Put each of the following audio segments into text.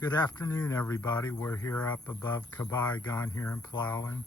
Good afternoon, everybody. We're here up above Cabayagan here in Palawan,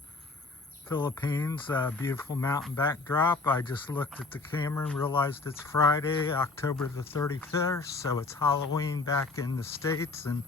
Philippines. Beautiful mountain backdrop. I just looked at the camera and realized it's Friday, October the 31st, so it's Halloween back in the States and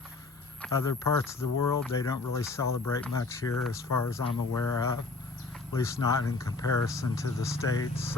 other parts of the world. They don't really celebrate much here as far as I'm aware of, at least not in comparison to the States.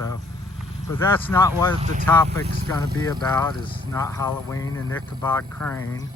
But that's not what the topic's going to be about, is not Halloween and Ichabod Crane.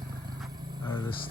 This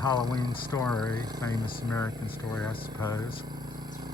Halloween story, famous American story, I suppose.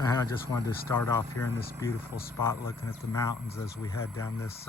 And I just wanted to start off here in this beautiful spot looking at the mountains as we head down this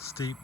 steep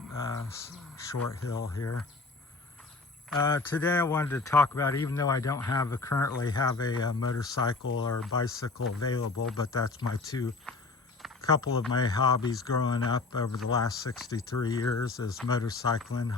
short hill here. Today I wanted to talk about, even though I don't currently have a motorcycle or bicycle available, but that's couple of my hobbies growing up over the last 63 years is motorcycling,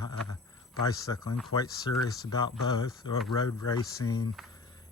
bicycling, quite serious about both, road racing,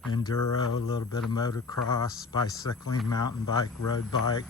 enduro, a little bit of motocross, bicycling, mountain bike, road bike,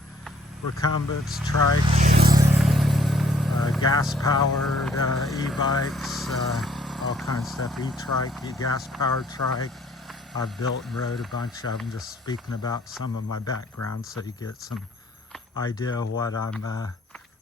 recumbents, trikes, gas-powered e-bikes, all kinds of stuff, e-trike, gas-powered trike. I've built and rode a bunch of them, just speaking about some of my background so you get some idea of what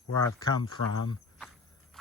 where I've come from.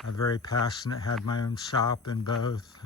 I'm very passionate, had my own shop in both,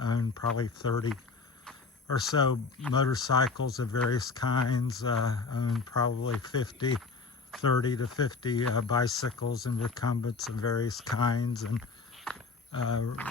owned probably 30 or so motorcycles of various kinds, owned probably 30 to 50 bicycles and recumbents of various kinds, and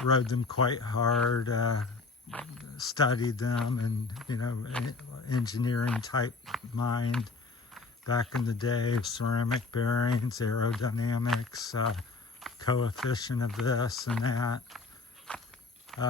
rode them quite hard, studied them, and engineering type mind back in the day, ceramic bearings, aerodynamics, coefficient of this and that.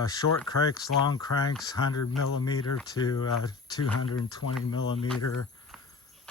Short cranks, long cranks, 100 millimeter to 220 millimeter,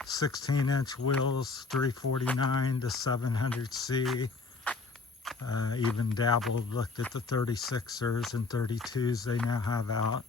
16-inch wheels, 349 to 700C. Even dabbled, looked at the 36ers and 32s they now have out.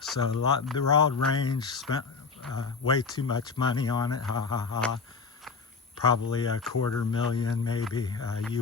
So the broad range, spent way too much money on it, ha ha ha. Probably $250,000 maybe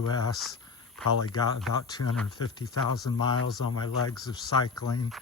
US. Probably got about 250,000 miles on my legs of cycling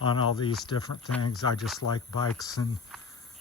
on all these different things. I just like bikes and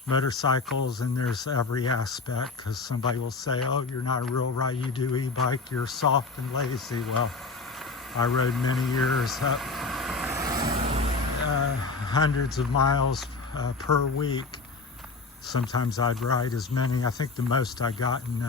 motorcycles, and there's every aspect, because somebody will say, oh, you're not a real rider, you do e-bike, you're soft and lazy. Well, I rode many years, hundreds of miles per week. Sometimes I'd ride as many. I think the most I got in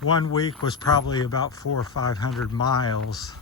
1 week was probably about 400 or 500 miles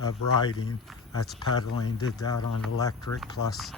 of riding. That's pedaling. Did that on electric, plus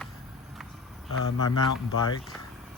my mountain bike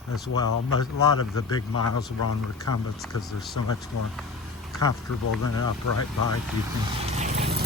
as well. A lot of the big miles were on recumbents because they're so much more comfortable than an upright bike. You can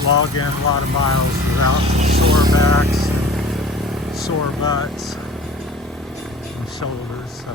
log in a lot of miles without sore backs and sore butts and shoulders, so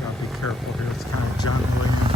gotta be careful here. It's kind of jungly and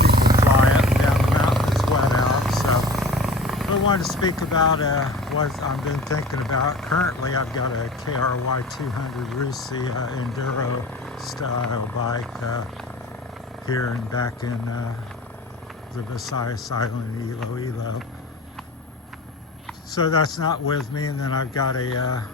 people fly up and down the mountain. It's wet out. So I wanted to speak about what I've been thinking about. Currently I've got a KRY 200 Rusi enduro style bike here and back in the Visayas Island, Iloilo. So that's not with me. And then I've got a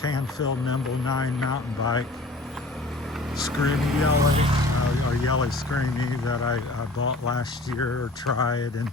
Canfield Nimble 9 mountain bike, Screamy Yelly, or Yelly Screamy, that I bought last year, or tried, and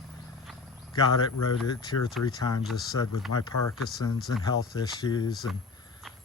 got it, rode it 2 or 3 times, as said, with my Parkinson's and health issues and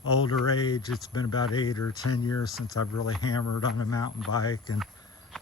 older age. It's been about 8 or 10 years since I've really hammered on a mountain bike, and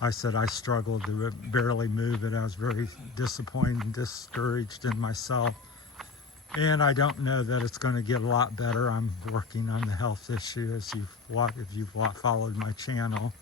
I said I struggled to barely move it. I was very disappointed and discouraged in myself. And I don't know that it's going to get a lot better. I'm working on the health issue, if you've followed my channel.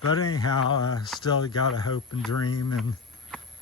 But anyhow, still got to hope and dream and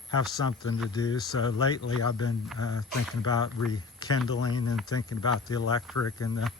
have something to do. So lately I've been thinking about rekindling and thinking about the electric and the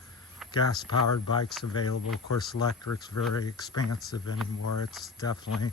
gas-powered bikes available. Of course, electric's very expensive anymore. It's definitely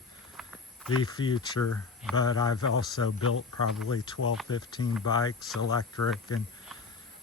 the future, but I've also built probably 12, 15 bikes, electric and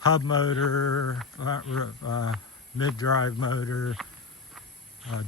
hub motor, mid-drive motor.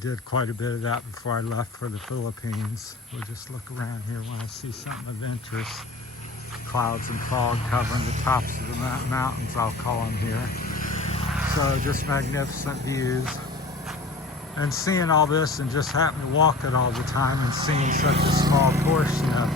Did quite a bit of that before I left for the Philippines. We'll just look around here when I see something of interest. clouds and fog covering the tops of the mountains, I'll call them here. So just magnificent views. And seeing all this and just happening to walk it all the time and seeing such a small portion of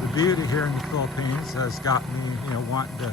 the beauty here in the Philippines has got me, wanting to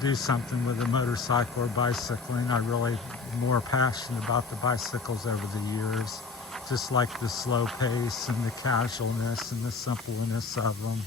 do something with a motorcycle or bicycling. I really more passionate about the bicycles over the years. Just like the slow pace and the casualness and the simpleness of them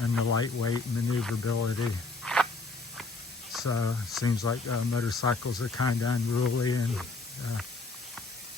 and the lightweight maneuverability. So it seems like motorcycles are kind of unruly and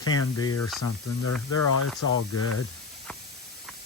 can be or something. It's all good.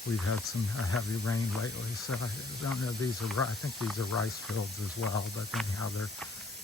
We've had some heavy rain lately, so I don't know. I think these are rice fields as well, but anyhow, they're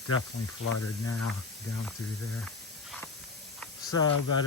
definitely flooded now down through there. So, but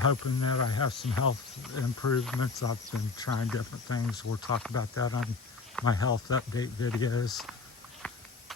hoping that I have some health improvements. I've been trying different things. We'll talk about that on my health update videos.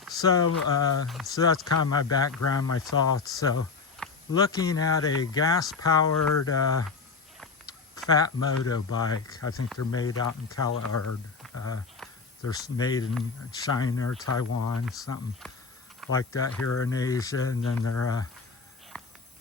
So that's kind of my background, my thoughts. So, looking at a gas-powered Phatmoto bike. I think they're made out in they're made in China or Taiwan, something like that here in Asia, and then they're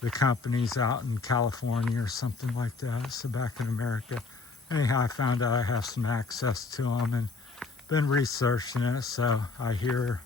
the company's out in California or something like that, so back in America. Anyhow, I found out I have some access to them and been researching it, so I hear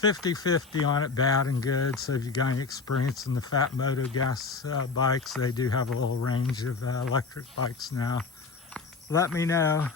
50-50 on it, bad and good. So if you got any experience in the Phatmoto gas bikes, they do have a little range of electric bikes now. Let me know.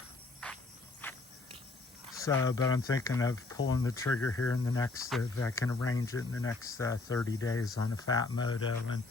So, but I'm thinking of pulling the trigger here in the next, if I can arrange it in the next 30 days on a Phatmoto, and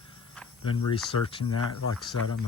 been researching that. Like I said, I'm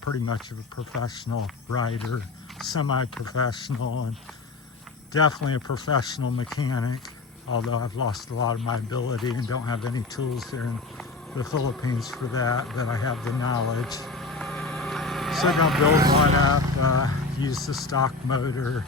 pretty much of a professional rider, semi-professional, and definitely a professional mechanic, although I've lost a lot of my ability and don't have any tools here in the Philippines for that, but I have the knowledge. So I'm gonna build one up, use the stock motor,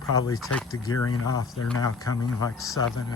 probably take the gearing off. They're now coming like 7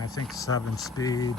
speed.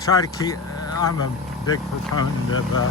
Try to keep, I'm a big proponent of the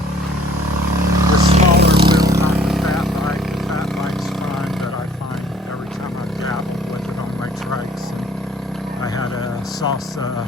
smaller wheel on the fat bike. The fat bike's fun, but I find every time I've dabbled with it on my trikes, and I had a Salsa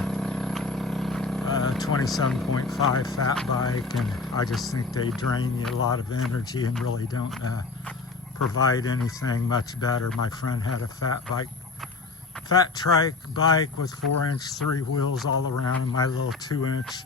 27.5 fat bike, and I just think they drain you a lot of energy and really don't provide anything much better. My friend had a fat trike bike with 4-inch 3 wheels all around, and my little 2-inch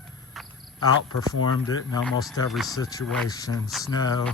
outperformed it in almost every situation: snow,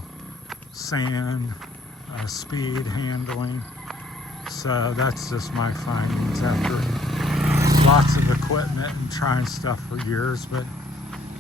sand, speed, handling. So that's just my findings after lots of equipment and trying stuff for years. But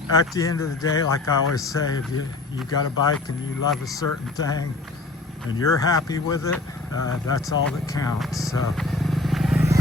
at the end of the day, like I always say, if you got a bike and you love a certain thing and you're happy with it, that's all that counts. So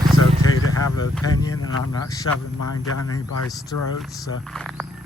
it's okay to have an opinion, and I'm not shoving mine down anybody's throat. So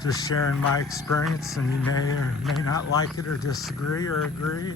just sharing my experience, and you may or may not like it or disagree or agree.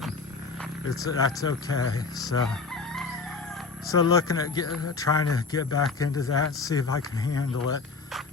That's okay. So looking at trying to get back into that, see if I can handle it.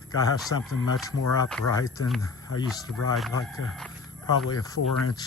Gotta have something much more upright than I used to ride, like probably a 4-inch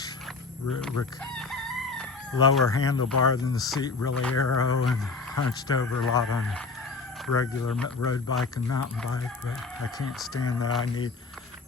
lower handlebar than the seat, really arrow and hunched over a lot on regular road bike and mountain bike. But I can't stand that. I need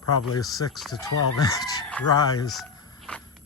probably a 6 to 12-inch rise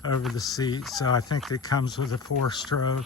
over the seat. So I think it comes with a 4-stroke,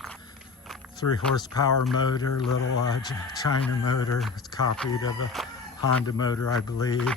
3-horsepower motor, little China motor. It's copied of a Honda motor, I believe.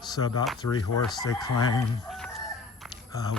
So about 3 horse, they claim.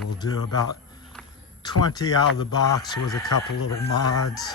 We'll do about 20 out of the box with a couple little mods.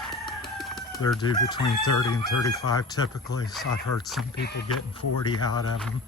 They're due between 30 and 35 typically. So I've heard some people getting 40 out of them.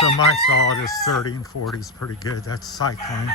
So my thought is 30 and 40 is pretty good. That's cycling.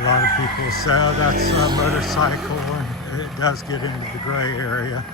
A lot of people say, oh, that's a motorcycle, and it does get into the gray area.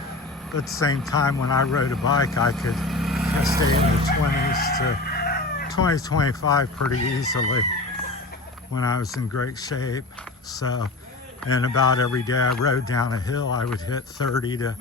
But at the same time, when I rode a bike, I could stay in the 20s to 20, 25 pretty easily when I was in great shape. So, and about every day I rode down a hill, I would hit 30 to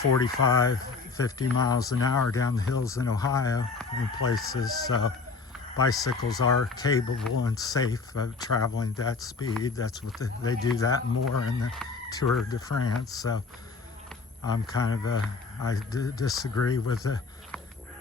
45, 50 miles an hour down the hills in Ohio in places. So bicycles are capable and safe of traveling that speed. That's what they do that more in the Tour de France. So I'm I disagree with the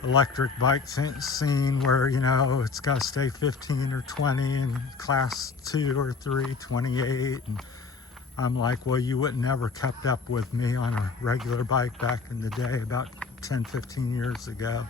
electric bike scene where, you know, it's got to stay 15 or 20 in class 2 or 3, 28. And I'm like, well, you wouldn't never kept up with me on a regular bike back in the day about 10, 15 years ago,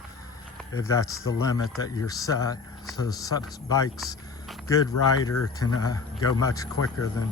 if that's the limit that you're set. So some bikes, good rider can go much quicker than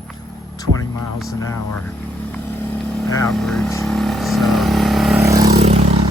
20 miles an hour average. So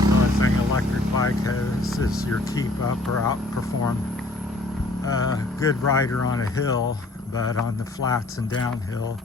the only thing electric bike has is your keep up or outperform a good rider on a hill, but on the flats and downhill,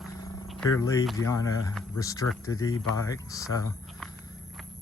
here leave you on a restricted e-bike. So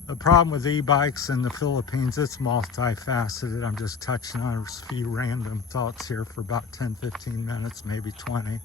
the problem with e-bikes in the Philippines, it's multifaceted. I'm just touching on a few random thoughts here for about 10-15 minutes, maybe 20,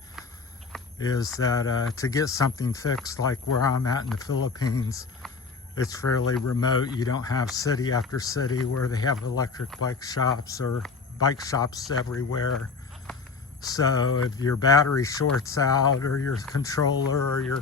is that to get something fixed like where I'm at in the Philippines, it's fairly remote. You don't have city after city where they have electric bike shops or bike shops everywhere. So if your battery shorts out or your controller or your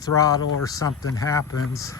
throttle or something happens,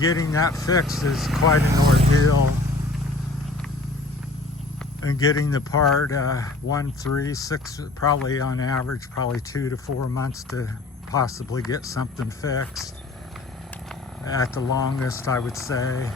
getting that fixed is quite an ordeal. And getting the part 1, 3, 6, probably on average, probably 2 to 4 months to possibly get something fixed. At the longest, I would say.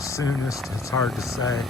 Soonest, it's hard to say.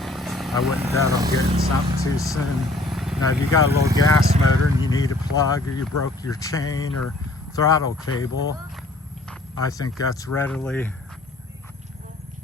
I wouldn't bet on getting something too soon. Now, if you got a little gas motor and you need a plug, or you broke your chain or throttle cable, I think that's readily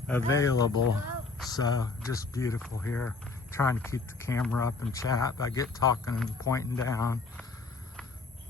available. So just beautiful here. Trying to keep the camera up and chat. I get talking and pointing down,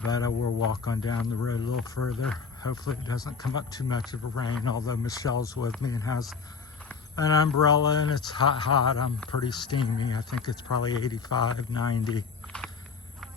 but we'll walk on down the road a little further. Hopefully it doesn't come up too much of a rain, although Michelle's with me and has an umbrella and it's hot. I'm pretty steamy. I think it's probably 85, 90,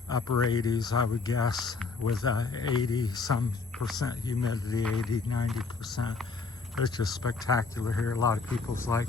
upper 80s, I would guess, with 80 some percent humidity, 80, 90%. It's just spectacular here. A lot of people's like,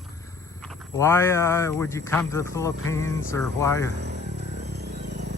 why would you come to the Philippines, or why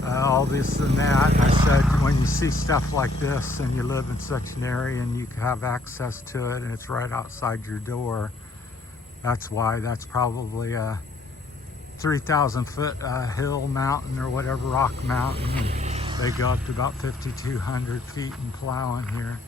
all this and that? And I said, when you see stuff like this and you live in such an area and you have access to it and it's right outside your door, that's why. That's probably a 3,000 foot hill mountain or whatever, rock mountain. And they go up to about 5,200 feet in Palawan here.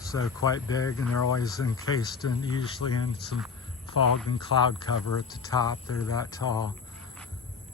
So quite big, and they're always encased in, usually in some fog and cloud cover at the top. They're that tall.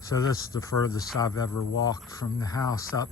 So this is the furthest I've ever walked from the house up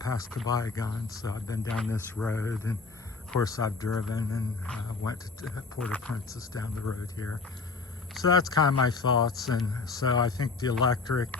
past Cabaygon. So I've been down this road, and of course I've driven and went to Port-au-Prince down the road here. So that's kind of my thoughts. And so I think the electric,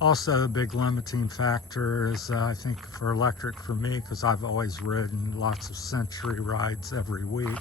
also a big limiting factor is I think for electric for me, because I've always ridden lots of Century rides every week,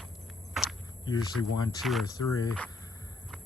usually 1, 2, or 3,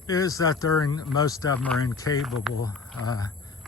is that most of them are incapable.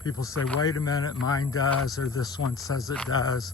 People say, wait a minute, mine does, or this one says it does.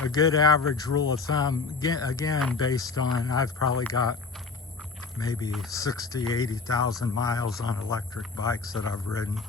A good average rule of thumb, again, based on, I've probably got maybe 60, 80,000 miles on electric bikes that I've ridden.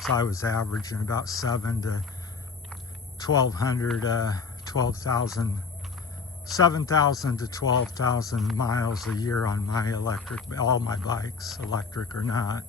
So I was averaging about 7,000 to 12,000 miles a year on my electric, all my bikes, electric or not.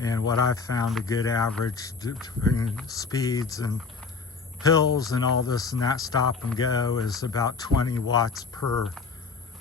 And what I found a good average between speeds and hills and all this and that stop and go is about 20 watts per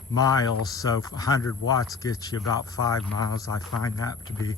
mile. So 100 watts gets you about 5 miles. I find that to be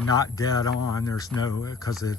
not dead on. There's no, because it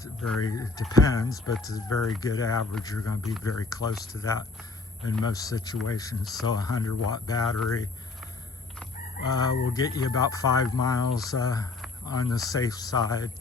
depends, but it's a very good average. You're going to be very close to that in most situations. So a 100-watt battery will get you about 5 miles on the safe side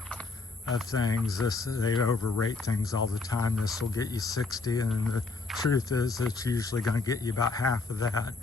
of things. They overrate things all the time. This will get you 60, and the truth is it's usually going to get you about half of that.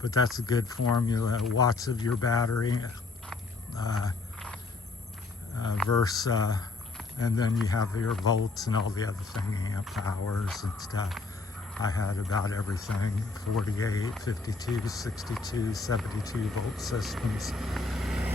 But that's a good formula. Watts of your battery and then you have your volts and all the other thing, amp hours and stuff. I had about everything, 48, 52, 62, 72 volt systems.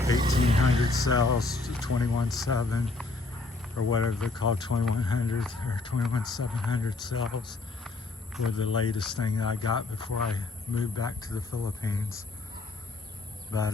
1800 cells, 21.7, or whatever they're called, 2100 or 21.700 cells were the latest thing that I got before I moved back to the Philippines. But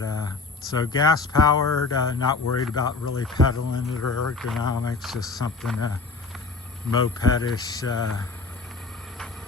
so gas powered, not worried about really pedaling it or ergonomics, just something mopedish,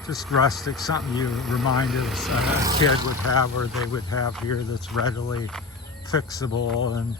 just rustic, something you remind us a kid would have or they would have here, that's readily fixable and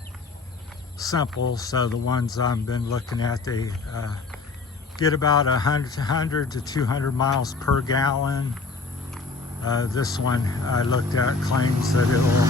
simple. So the ones I've been looking at, they get about 100 to 200 miles per gallon. This one I looked at claims that it'll,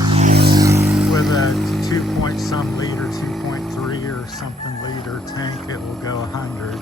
with a 2 point some liter, 2.3 or something liter tank, it will go 100.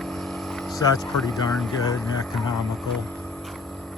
So that's pretty darn good and economical.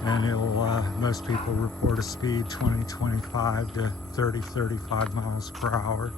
And it'll, most people report a speed 25 to 35 miles per hour.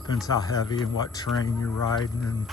Depends how heavy and what terrain you're riding and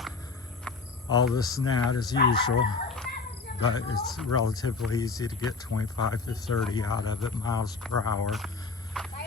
all this and that as usual. But it's relatively easy to get 25 to 30 out of it miles per hour,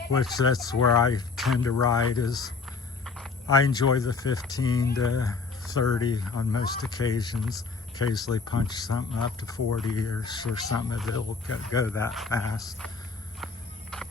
which that's where I tend to ride. Is I enjoy the 15 to 30 on most occasions. Occasionally punch something up to 40 or something that will go that fast.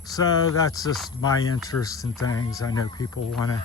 So that's just my interest in things. I know people want to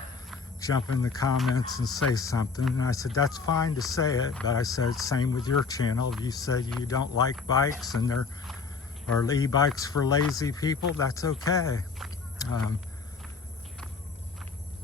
jump in the comments and say something, and I said that's fine to say it, but I said same with your channel. If you say you don't like bikes and there are e-bikes for lazy people, that's okay.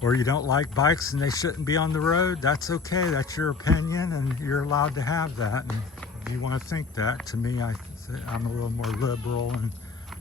Or you don't like bikes and they shouldn't be on the road, that's okay. That's your opinion and you're allowed to have that. And if you want to think that, to me, I'm a little more liberal and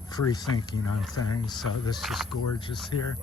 free thinking on things. So this is gorgeous here.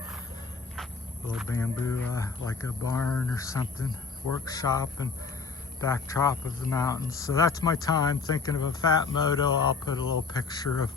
A little bamboo, like a barn or something, workshop and backdrop of the mountains. So that's my time thinking of a Phatmoto. I'll put a little picture of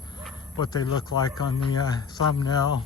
what they look like on the thumbnail.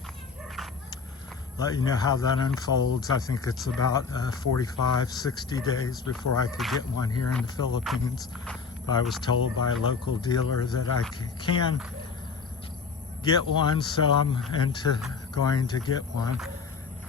Let you know how that unfolds. I think it's about 45, 60 days before I could get one here in the Philippines. But I was told by a local dealer that I can get one, so I'm going to get one.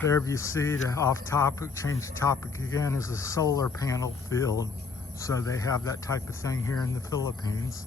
There you see, the off topic, change the topic again, is a solar panel field. So they have that type of thing here in the Philippines.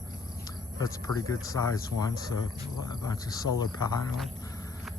That's a pretty good sized one, so a bunch of solar panels.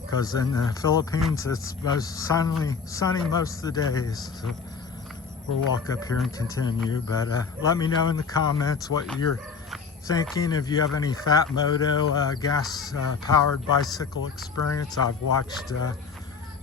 Because in the Philippines, it's most sunny most of the days. So we'll walk up here and continue. But let me know in the comments what you're thinking. If you have any Phatmoto gas-powered bicycle experience. I've watched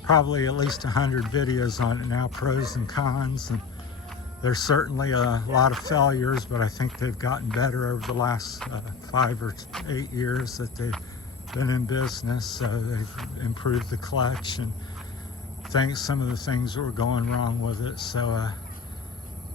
probably at least 100 videos on it now, pros and cons. And there's certainly a lot of failures, but I think they've gotten better over the last 5 or 8 years that they've been in business. So they've improved the clutch and some of the things that were going wrong with it. So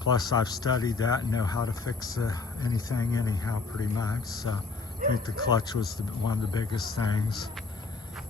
plus I've studied that and know how to fix anything anyhow pretty much. So I think the clutch was one of the biggest things.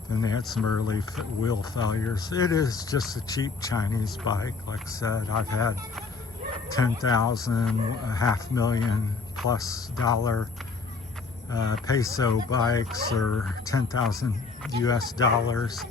Then they had some early wheel failures. It is just a cheap Chinese bike. Like I said, I've had 10,000, $500,000+ peso bikes, or 10,000 US dollars,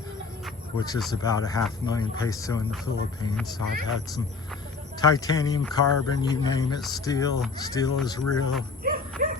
which is about $500,000 peso in the Philippines. So I've had some titanium, carbon, you name it, steel. Steel is real.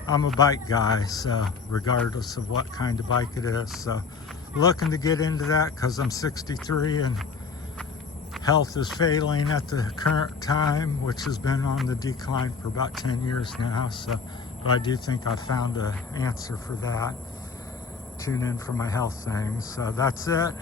I'm a bike guy, so regardless of what kind of bike it is. So looking to get into that because I'm 63 and health is failing at the current time, which has been on the decline for about 10 years now. So, but I do think I found an answer for that. Tune in for my health things. So that's it.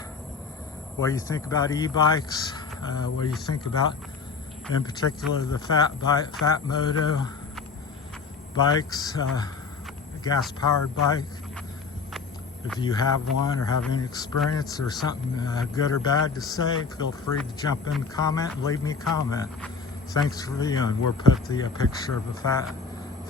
What do you think about e-bikes? What do you think about, in particular, the Phatmoto bikes, gas-powered bike? If you have one or have any experience or something good or bad to say, feel free to jump in the comment and leave me a comment. Thanks for viewing. We'll put the picture of a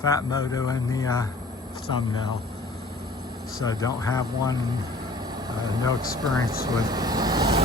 Phatmoto in the thumbnail. So I don't have one and no experience with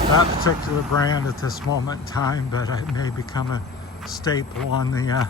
that particular brand at this moment in time, but it may become a staple on the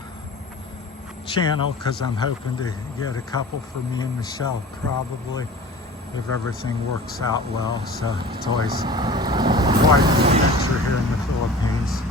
channel because I'm hoping to get a couple for me and Michelle probably if everything works out well. So it's always quite an adventure here in the Philippines.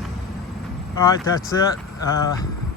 All right, that's it.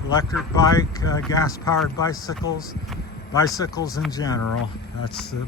Electric bike, gas-powered bicycles, bicycles in general. That's the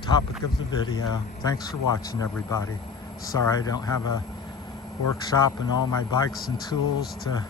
topic of the video. Thanks for watching, everybody. Sorry I don't have a workshop and all my bikes and tools to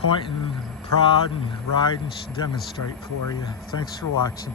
point and prod and ride and demonstrate for you. Thanks for watching.